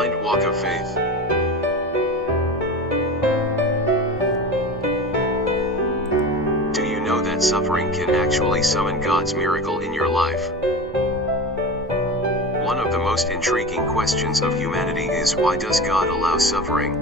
blind walk of faith. Do you know that suffering can actually summon God's miracle in your life? One of the most intriguing questions of humanity is, why does God allow suffering?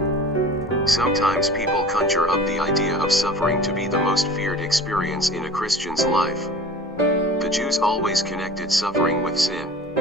Sometimes people conjure up the idea of suffering to be the most feared experience in a Christian's life. The Jews always connected suffering with sin.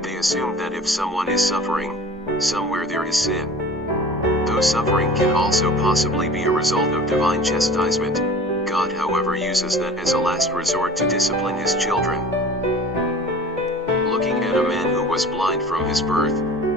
They assumed that if someone is suffering, somewhere there is sin. Though suffering can also possibly be a result of divine chastisement, God, however, uses that as a last resort to discipline his children. Looking at a man who was blind from his birth,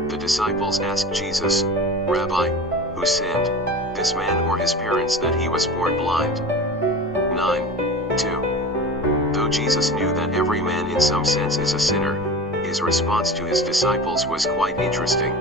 the disciples asked Jesus, "Rabbi, who sinned, this man or his parents, that he was born blind?" 9:2. Though Jesus knew that every man in some sense is a sinner, his response to his disciples was quite interesting.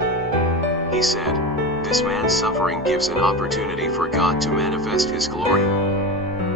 He said, "This man's suffering gives an opportunity for God to manifest his glory."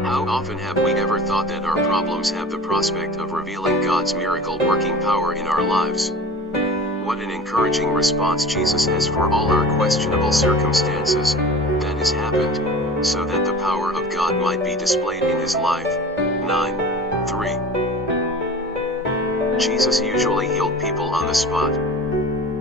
How often have we ever thought that our problems have the prospect of revealing God's miracle-working power in our lives? What an encouraging response Jesus has for all our questionable circumstances. That has happened, so that the power of God might be displayed in his life. 9:3. Jesus usually healed people on the spot.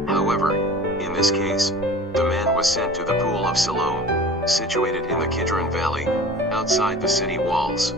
However, in this case, the man was sent to the pool of Siloam, situated in the Kidron Valley, outside the city walls.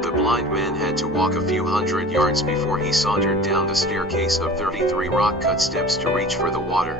The blind man had to walk a few hundred yards before he sauntered down the staircase of 33 rock-cut steps to reach for the water.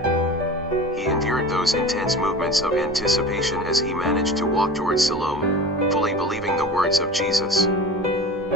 He endured those intense movements of anticipation as he managed to walk towards Siloam, fully believing the words of Jesus.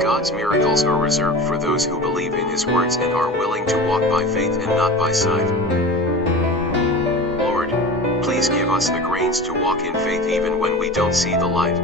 God's miracles are reserved for those who believe in his words and are willing to walk by faith and not by sight. Lord, please give us the grace to walk in faith even when we don't see the light.